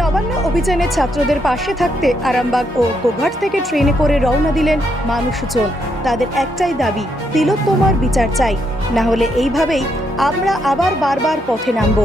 নবান্ন অভিযানে ছাত্রদের পাশে থাকতে আরামবাগ ও গোঘাট থেকে ট্রেনে করে রওনা দিলেন মানুষজন। তাদের একটাই দাবি, তিলোত্তমার বিচার চাই, না হলে এইভাবেই আমরা আবার বারবার পথে নামব।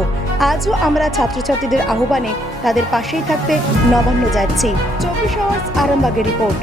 আজও আমরা ছাত্রছাত্রীদের আহ্বানে তাদের পাশেই থাকতে নবান্ন যাচ্ছি। 24 আওয়ার্স আরামবাগের রিপোর্ট।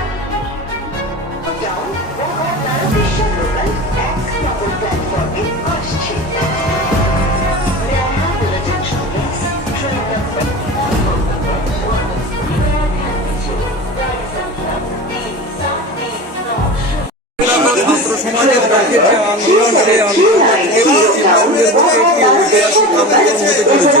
ছাত্র সমাজের পক্ষে যে আন্দোলন, সেই আন্দোলন থেকে পশ্চিমবঙ্গের বুকে একটি ঐতিহাসিক আন্দোলন হতে চলেছে।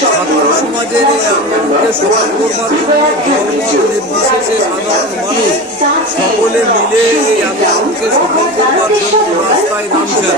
ছাত্র সমাজের এই আন্দোলনকে সফল করবার জন্য দলমত নির্বিশেষে সাধারণ মানুষ সকলে মিলে এই আন্দোলনকে সফল করবার জন্য রাস্তায় নামছেন।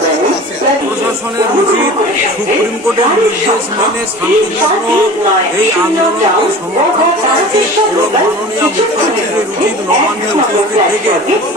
প্রশাসনের উচিত সুপ্রিম কোর্টের নির্দেশ মেনে শান্তিপূর্ণ এই আন্দোলনকে সমর্থন করা উচিত এবং মাননীয় মুখ্যমন্ত্রীর উচিত নবান্নে উপস্থিত থেকে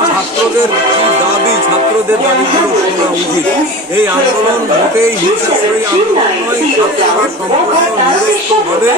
ছাত্রদের দাবি, ছাত্রদের দাবিগুলো শোনা উচিত। এই আন্দোলন মোটেই হিংসাত্মক আন্দোলন নয়। ছাত্ররা সম্পূর্ণ নিরস্ত্রভাবে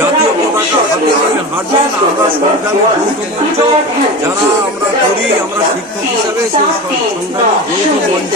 জাতীয় পতাকা হাতে নিয়ে হাঁটবেন। আমরা সংগ্রামী যৌথ মঞ্চ যারা আমরা করি, আমরা শিক্ষক হিসাবে সেই সংগ্রামী যৌথ মঞ্চ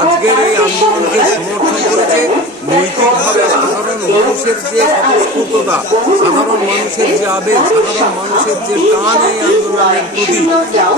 আজকের এই আন্দোলনকে সমর্থন করেছে। নৈতিকভাবে সাধারণ মানুষের যে স্বতঃস্ফূর্ততা, সাধারণ মানুষের যে আবেগ, সাধারণ মানুষের যে টান এই আন্দোলনের প্রতি,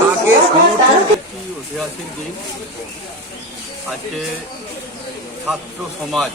তাকে সমর্থন। ঐতিহাসিক দিন আজকে ছাত্র সমাজ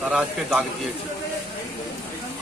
তারা আজকে ডাক দিয়েছে।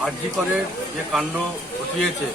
আরজি করে যে কাণ্ড ঘটিয়েছে,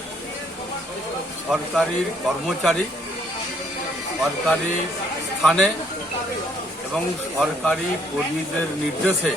সরকারি কর্মচারী সরকারি স্থানে এবং সরকারি কর্মীদের নির্দেশে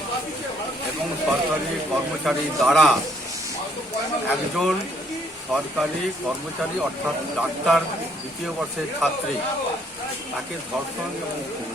এবং সরকারি কর্মচারী দ্বারা একজন সরকারি কর্মচারী অর্থাৎ ডাক্তার দ্বিতীয় বর্ষের ছাত্রী, তাকে ধর্ষণ এবং খুন,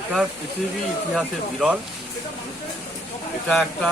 এটা পৃথিবী ইতিহাসে বিরল। এটা একটা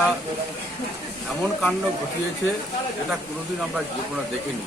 এমন কাণ্ড ঘটিয়েছে যেটা কোনোদিন আমরা জীবনে দেখিনি।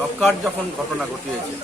লক্কার যখন ঘটনা ঘটিয়েছে,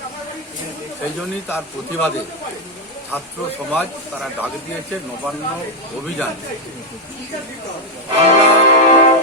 সেই জন্যই তার প্রতিবাদে ছাত্র সমাজ তারা ডাক দিয়েছে নবান্ন অভিযান। আমরা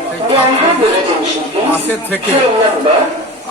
সেই ছাত্রদের পাশে থেকে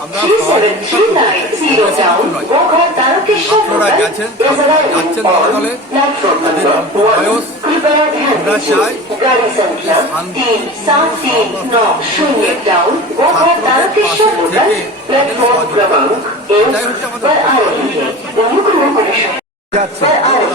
আমরা ছাত্ররা যাচ্ছেন দলে দলে, তাদের অল্প বয়স, আমরা চাই শান্তি ছাত্রদের পাশে থেকে তাদের সহযোগিতা, এটাই হচ্ছে আমাদের।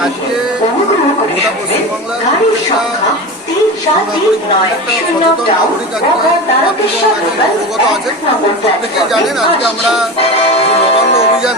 আজকে গোটা পশ্চিমবাংলার অবগত আছেন, প্রত্যেকেই জানেন আজকে আমরা নবান্ন অভিযান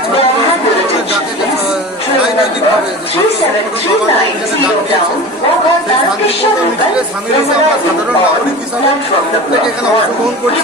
রাজনৈতিকভাবে শান্তিপূর্ণ মিছিলে সামিল হয়ে আমরা সাধারণ নাগরিক হিসাবে প্রত্যেকে এখানে অংশগ্রহণ করছি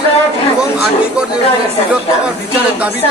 এবং আর্থিকর যে তিলোত্তমার বিচারের দাবিতে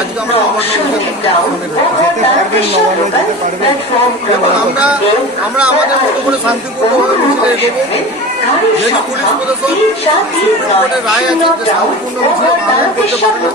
আজকে আমরা নবান্ন এবং আমরা আমাদের মতো করে শান্তিপূর্ণভাবে মিছিলে এগোবো। যেহেতু পুলিশ প্রশাসন সুপ্রিম কোর্টের রায় আছে যে শান্তিপূর্ণ মিছিলে পালন করতে পারে না,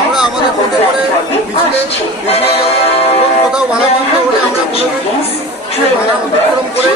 আমরা আমাদের মতো করে মিছিলে এবং কোথাও বাধাপ্রাপ্ত হলে আমরা বাধা অতিক্রম করে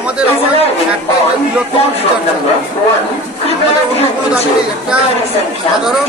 আমাদের একটা বৃহত্তম বিচার চাই। আমাদের অন্য কোনো দাবি নেই। একটা সাধারণ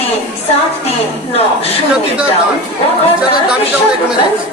বিচারের দাবিটা আমরা এখানে যাচ্ছি।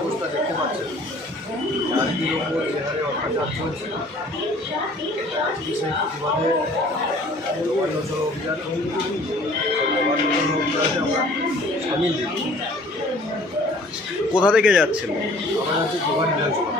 অবস্থা দেখতে পাচ্ছেন, নারীদের উপর যে হারে অত্যাচার চলছে, আজকে সেই প্রতিবাদে নবান্ন চলো অভিযান আমরা সামিল দিচ্ছি। কোথা থেকে যাচ্ছেন? আমরা যাচ্ছি গোঘাট বিধানসভা।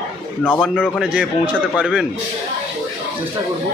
নবান্নর ওখানে যে পৌঁছাতে পারবেন? চেষ্টা করব,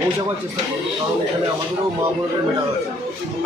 পৌঁছাবার চেষ্টা করব, কারণ এখানে আমাদেরও মা বোনদের মেটার আছে।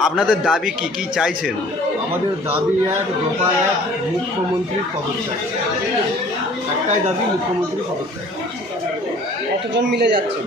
আপনাদের দাবি কি কি চাইছেন? আমাদের দাবি এক, দফা এক, মুখ্যমন্ত্রীর পদত্যাগ। একটাই দাবি, মুখ্যমন্ত্রীর পদত্যাগ। কতজন মিলে যাচ্ছেন?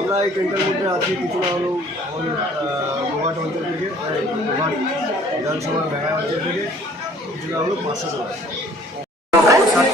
আমরা এই ট্রেনটার মধ্যে আছি কিছু না হলেও আমাদের গোঘাট অঞ্চল থেকে গোঘাট বিধানসভার ভেড়া অঞ্চল থেকে কিছু না হলেও 500 জন আছে।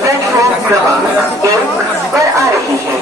प्लेटफॉर्म क्रमांक 1 पर आ रही है।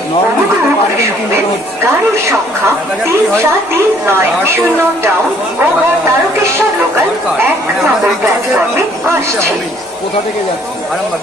गाड़ी संख्या 3-4-3-9-0 টাউন গোঘাট তারকেশ্বর লোকাল 1 নম্বর প্ল্যাটফর্মে আসছে। কোথা থেকে যাচ্ছে? আরামবাগ।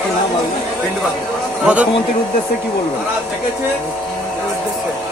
কি নাম বলবেন? পেন্ডুবাবু। মুখ্যমন্ত্রীর উদ্দেশ্যে কি বলবেন?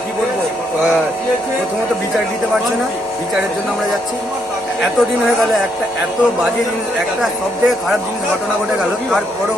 কি বলবো, প্রথমত বিচার দিতে পারছে না, বিচারের জন্য আমরা যাচ্ছি। এতদিন হয়ে গেল, একটা এত বাজে জিনিস, একটা সব থেকে খারাপ জিনিস ঘটনা ঘটে গেল, তারপরও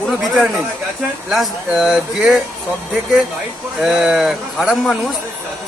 কোনো বিচার নেই। প্লাস যে সব থেকে খারাপ মানুষ,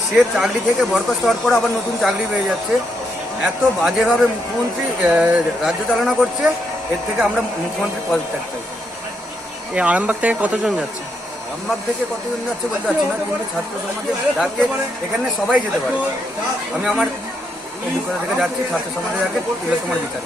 সে চাকরি থেকে বরখাস্ত হওয়ার পর আবার নতুন চাকরি পেয়ে যাচ্ছে। এত বাজেভাবে মুখ্যমন্ত্রী রাজ্য চালনা করছে, এর থেকে আমরা মুখ্যমন্ত্রীর পদত্যাগ চাই। এই আরামবাগ থেকে কতজন যাচ্ছে? আরামবাগ থেকে কতজন যাচ্ছে বলতে পারছি না, কিন্তু ছাত্র সমাজের ডাকে এখানে সবাই যেতে পারে। আমি আমার অভিজ্ঞতা থেকে যাচ্ছি, ছাত্র সমাজের ডাকে তিলোত্তমার বিচার।